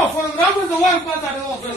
want for that was the one part I don't want for.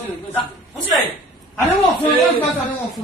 What's your name? I don't want for one part I don't want for.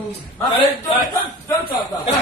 Don't talk about it.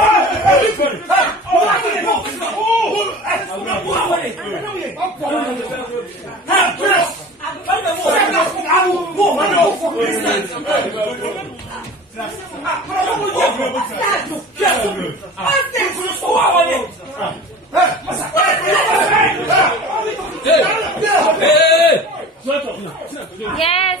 Yes.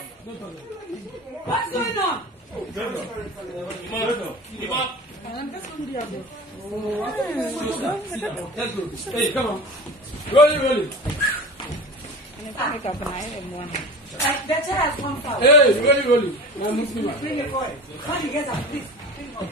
What's going on? Hey, come on. Roll it. The chair has come out. Hey, roll it. Now Muslim. Bring it forward. Come together, please. Bring it off.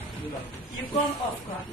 You've gone off, crap.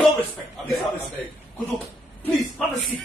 No respect. Please, have a seat.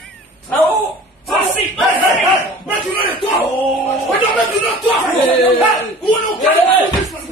No. Have a seat. Make you not talk. Make you not talk. Who no carry this one?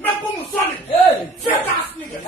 Make you solid. Fake ass nigga.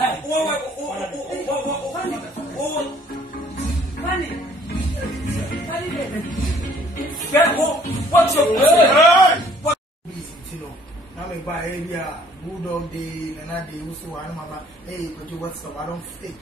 What's your I'm by area, Bulldog Day, and I do so. I'm hey, but you what's up? I don't fake.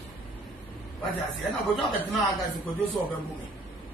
But I say, I go talk at now, guys, you could do so.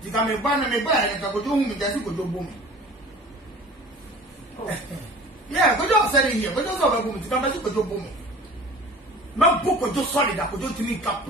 You can be banner me by and I go do me, that's good booming. Yeah, good job selling here, but also a boom. You can be good booming. My book was just solid, I could do to me cap.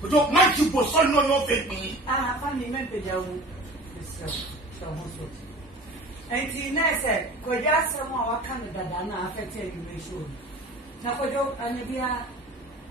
But don't mind you for solid, no fake me. I find him and he said, could you ask someone what kind of dana affected you may show? Now, could you and be a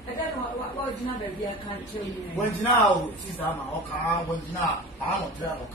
I don't know what baby I can't tell you. When you know, sister, when you know, I'm not travel.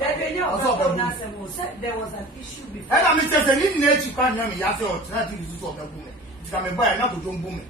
There was an issue before. And I'm saying, in nature, you can't hear me. I say, try to use of the woman. It's coming by another young woman.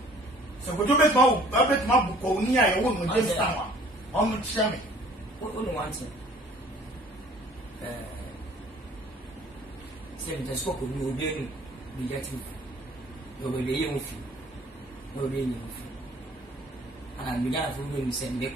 So, could you make my book near a woman with this tower? I'm not sharing. Only one thing. The scope of your being rejected. You will be young fee. No being young fee. And I began from doing the same day.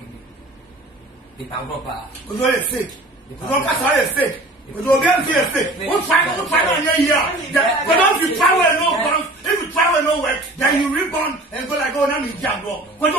The power. You are sick. You don't pass a sick. You don't get sick. What time on your year? But if you travel nowhere, then you rebound and go like, oh, let me jump. I'm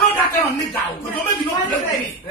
not that kind of nigga. But don't make you not play with me.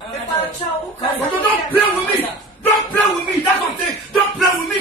Don't play with me. Don't play with me. That's what I'm saying. Don't play with me.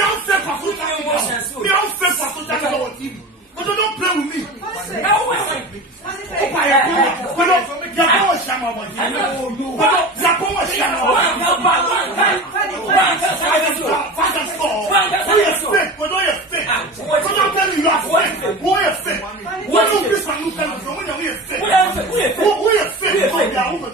I'm safe for food. I'm safe for food. That's what TV. But don't play with me.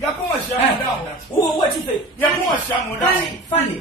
Ya come and share me down. Oh, what you say? Ya come and share me down. Funny.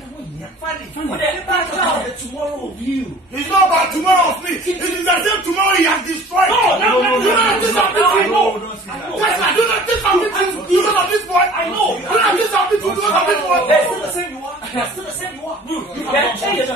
Tomorrow of you. It's not about tomorrow of me. It is as if tomorrow he has destroyed. No. You don't think something to know. Tesla, do not think something to because of this boy. I know. Do not think something to because of this boy. They're still the same you are. They're still the same you are. You can't change it.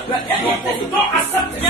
You don't accept it.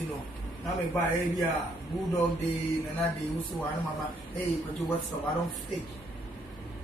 You know, now me buy area bulldog day, another day. Also, I know mama. Hey, but you what's up? I don't fake.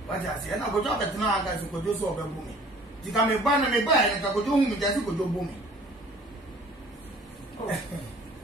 What I say? And I go job at now. Guys, go do so about me. You can me buy, and I go do me. Just go do boom.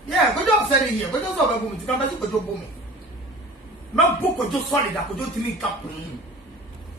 Yeah, go job said here. Go do so about me. You can go do boom. My book go do solid. I go do 3 cup.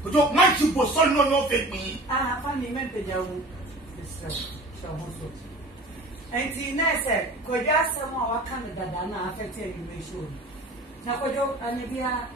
Go do my chip go solid. No fake me. Funny men pe jawu. This so also. Enti na say kojo asem a waka no dada na afete animation. Na kojo anebia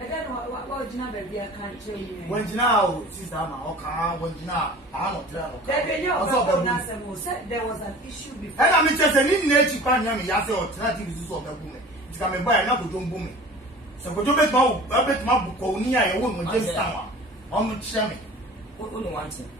eda no wa original baby aka chere you. Wanjina sister ma oka wanjina no tell no. There was an issue before. And I mean just ni na echi kwa nya me ya say alternative is so babu me. Ti ka me buy na kojo mbu me. So kojo bet ma bu ko ni ya ye wo mo James Town. Omo chere me. Only one thing.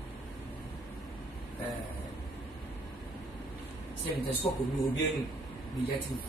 The scope of you being negative,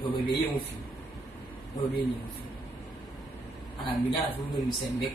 you will be in few, you will be in few. And I'm beginning to do the same way.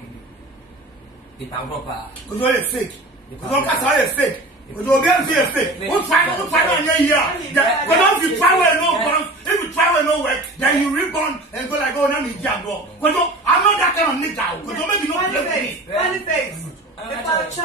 The power because you're fake. Because you're fake. Because you're being fake. Who try on your year? Because if you travel no bounce, if you travel no work, then you rebound and go like, oh, now me jam bro. Because I'm not that kind of nigga. Because you make me not play with me. Funny face. Because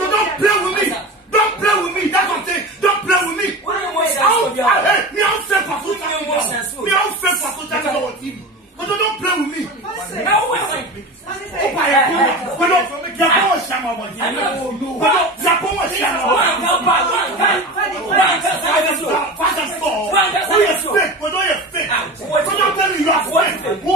you don't play with me. Don't play with me. That's what I'm saying. Don't play with me. I'm fake for social. I'm fake for social TV. But don't play with me.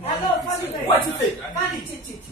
Hello, funny. What you think? Funny, chit.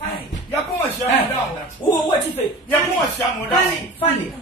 Funny. You're going to share me down. What you think? You're going to share me down. Funny.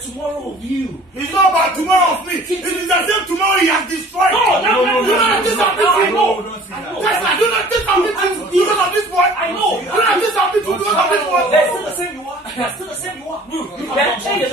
Tomorrow of you. It's not about tomorrow of me. It is as if tomorrow he has destroyed. No. You don't think something to know. Tesla, do not think something to because of this boy. I know. Do not think something to because of this boy. They're still the same you are. They're still the same you are. You can't change it.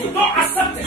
You don't accept it.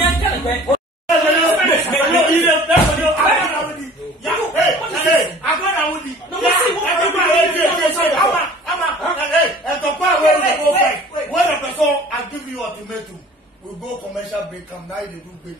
I'll give you ultimatum. We'll go commercial break. Come now, they do big.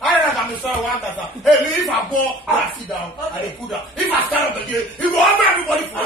I am sorry, one that. Hey, me if I go, I sit down. I could. If I stand up again, he will have everybody for you.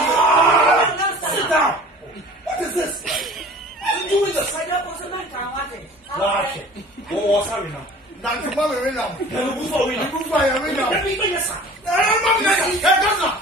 Sit down. What is this? You doing the side up or something? I want it. What's happening now? Now, tomorrow we now.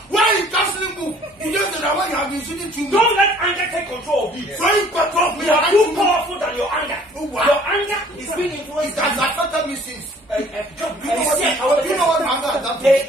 Why you canceling book? You just said that when you have been shooting to me. Don't let anger take control of you. So you control me. You are too powerful than your anger. Wow. Your anger is being influenced. It has affected me since. Do you know what anger has done to me?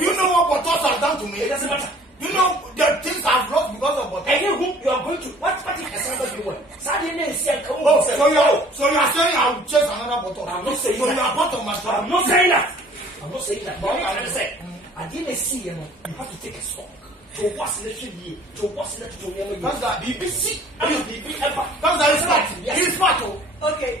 Do you know what bottles have done to me? It doesn't matter. You know the things I've lost because of bottles. And you are going to what party example you want? So you are saying I will chase another bottle? I'm not saying so that. You are part of my story. I'm not saying that. But I'm going to say, I didn't see you have to take a stock. To what's the year? To what's the year? That's that BBC. BBC ever. That's that is fat. He's fat. Okay,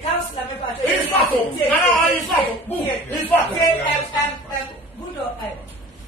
Councillor, he's fat. He's fat. He's fat. Good.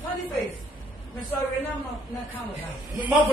Funny face. I'm sorry, I'm not coming. Now,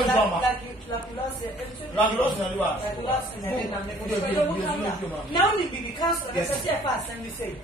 because I said fast and we say,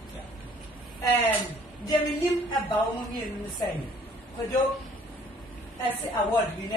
Jamie Lim about me and the same. But you, I say, I want you know,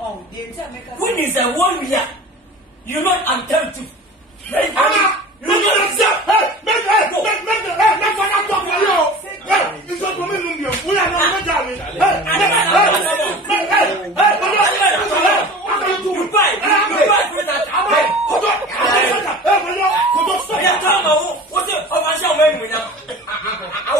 oh, the entire when is a warrior? You know, I'm tempted.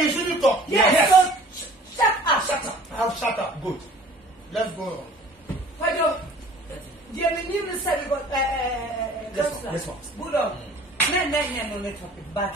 you shouldn't talk. Yes. So shut up. Shut up. I'll shut up. Good. Let's go on. Why don't? Dear, the new said about This one. Good on. No topic, but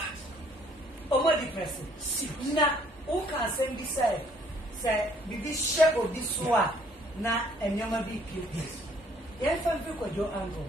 over depressing. Now, who can send this say, be share of this one now and you might be killed. Yes, I'm going to angle.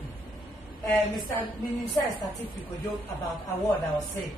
Mr. Minister started to joke about award I was saying.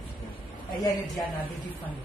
A young Diana, the different.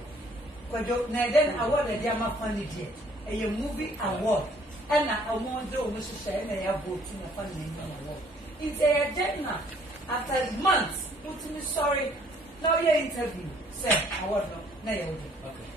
Then award a Diama funny yet. A movie award. And I want to Mr. Shane, I have voted a funny award. It's a agenda. After months, put me sorry. Now your interview. Say, award no. Okay.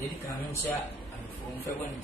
Did come and share and from February,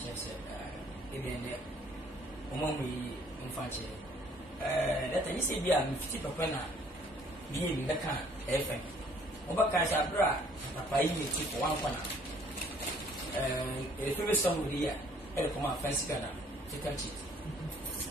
even there. Among we in Fancy. That I say, be a 50% being the can, FM. Obaka Bra, Papa, you take 1 corner. If you wish somebody, I'll come out fancy gunner to catch it.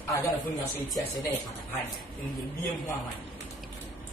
I got a phone so it's a day for the pine in the BM1.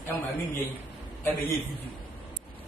And my minion, every year you do.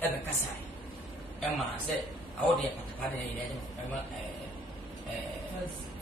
Ever Kasai. Emma said, I would have a party.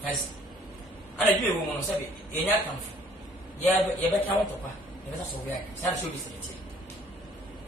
Yes. And I do a woman said, in your country. Yeah, but you better count up. You better so bad. Sam should be straight.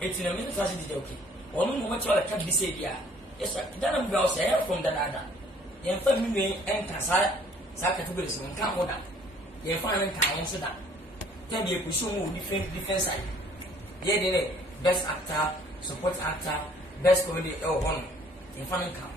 It's in a minute, I did okay. One moment, you can't be said, yeah. Yes, sir. Then I'm say from the ladder. The family and Kasai, Sakatubulis, and come with that. The final count so that. Can be a pushing defense side. Yeah, they best actor, support actor, best comedy, or one. In final count.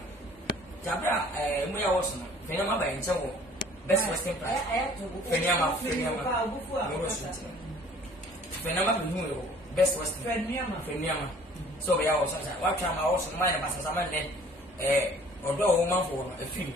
Jabra, Muya Watson, Fenama by and so best Western prize. Fenama, Fenama, best Western Fenama. So we are also what time I also mind about some then although woman for a film.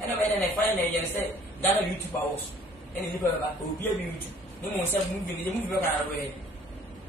And then I find a say that YouTube house and you will be a YouTube. No one said moving the movie away.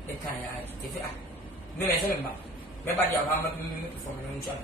The kind of if I never tell him about. Remember the Obama from your own channel.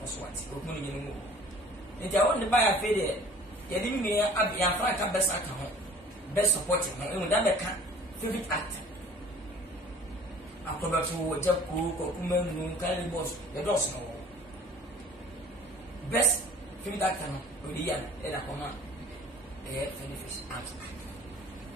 That's what opening anymore. If I want to buy a fade, you didn't mean a best actor, best supporting, and that favorite actor. After that, so Jack Cook or Kuman, Kylie Boss, the Dawson. Best favorite actor, Urian, and a command. They finish answer.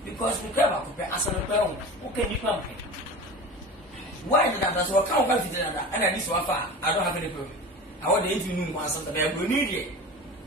Because we grab up as a crown, who can you come? Why did that? So I can't confident that, and I this one far. I don't have any problem. I want the interview once something I will need it.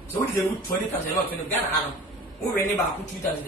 So what is the root 20,000 to the Ghana? Who ran about 2,000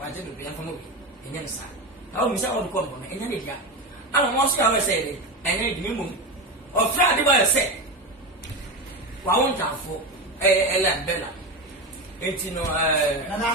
I didn't be from in any side. How we saw the company in any guy. I don't want to see how I say it, and then the moon. Or Friday by a set. I won't have for a land bella. It's no,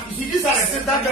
you see, this is that.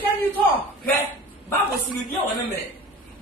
Can you talk? Bible see me one minute.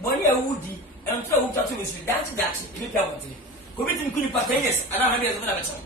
Bonnie Woody and throw who touch with that. You can't committing Queen Patayas, and I have another time.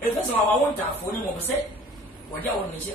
If that's how I want to for you, what say? What you want to say?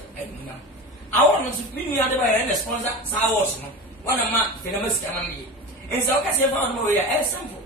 I want to meet me under by any sponsor, Sawas. One of my famous family. It's all I say about Moria, simple.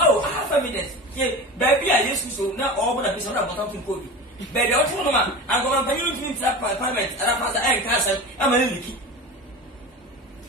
Oh, I have evidence. Baby, I used to so now all but a piece of talking code. Baby, I'm going to pay you to that parliament, and I pass the egg castle. I'm a little key.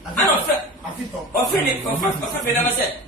I don't feel offended for first never said.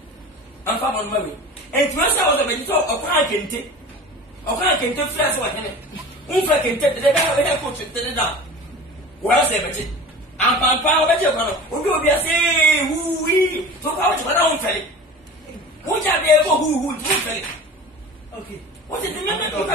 I'm from on Murray. And to us, I was a bit of I can take. I can take flash what I if I can take the day coach it down. Well, say, I'm pound better. Who will be a say, who we took out what I don't tell it. What are they who would tell it? Okay. What is the name of the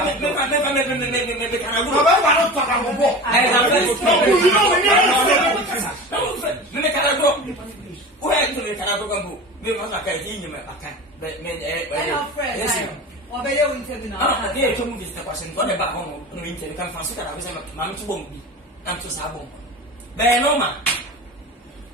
I'm to Sabon. But no man.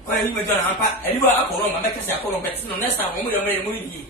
When you were done, and you were a column, I make us a column, but no next time when we are moving.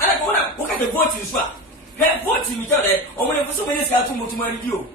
I don't want to look at the voting swap. Have voting each other, or whenever somebody is got to move to my review.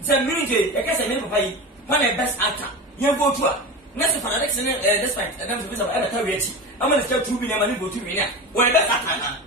It's a minute, I guess I never pay one of best actor. You go to her. Next for the next despite, and I'm to visit other Rich. I'm going to start 2 million money go to me now. When best actor.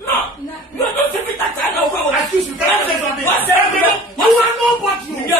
No, don't take it that time. Excuse me, can I say something? You are nobody. You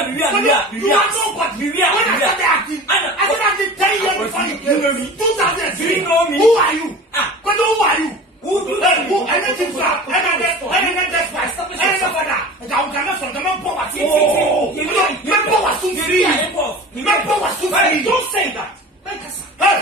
are nobody. When I started acting, I started 10 years before you know me. 2003. Who are you? But who are you? Who? Anything for that? Anything that's why. Anything for that? I cannot from the man power. Don't say that. Hey,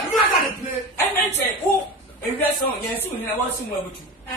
you are going to play. I mentioned, oh, a real song, yes, you know, what's somewhere with you. Now,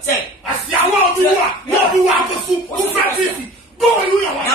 say, I see I want to do what to soup. Who practice? Go and do your way.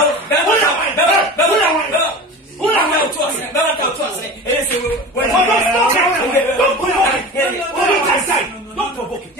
Don't provoke it.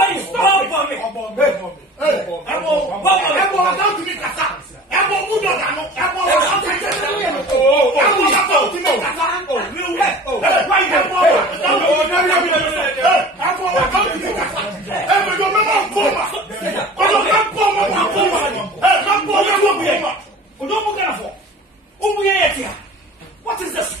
What is this?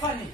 Funny.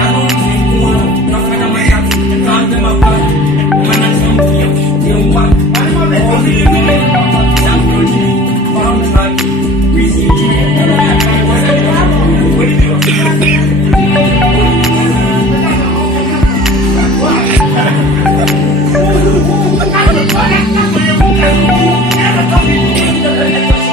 I'm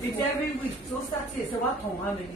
It's every week. So start here. So what how many?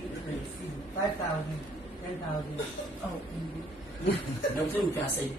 5,000, 10,000. Oh. No, so we can say.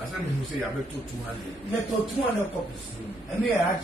I said, you say I bet 200. Let 200 copies. And they are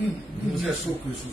you say so close to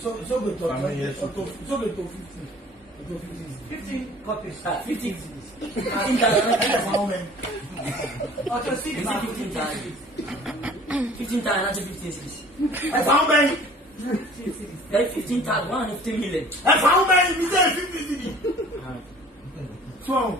so good to 15 copies. 15. Auto 6 15 times. 15 times, not 15 cities. I found many. Like 15 times, 150 million. I found many. We say 50 cities. 12.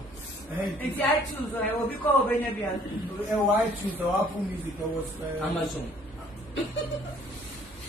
It's I choose. I will be called Benjamin. I choose or Apple Music. I was Amazon.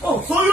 Oh, so you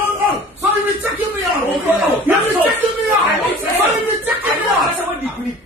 be checking me out. You be checking me out. So you be checking me out.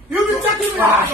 You be checking me out.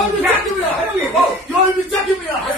You be checking me out. You be checking me out.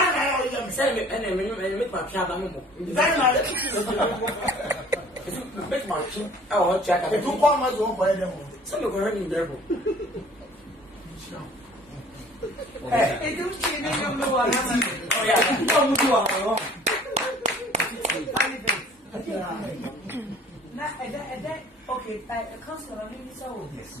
Okay, council, I mean, so yes.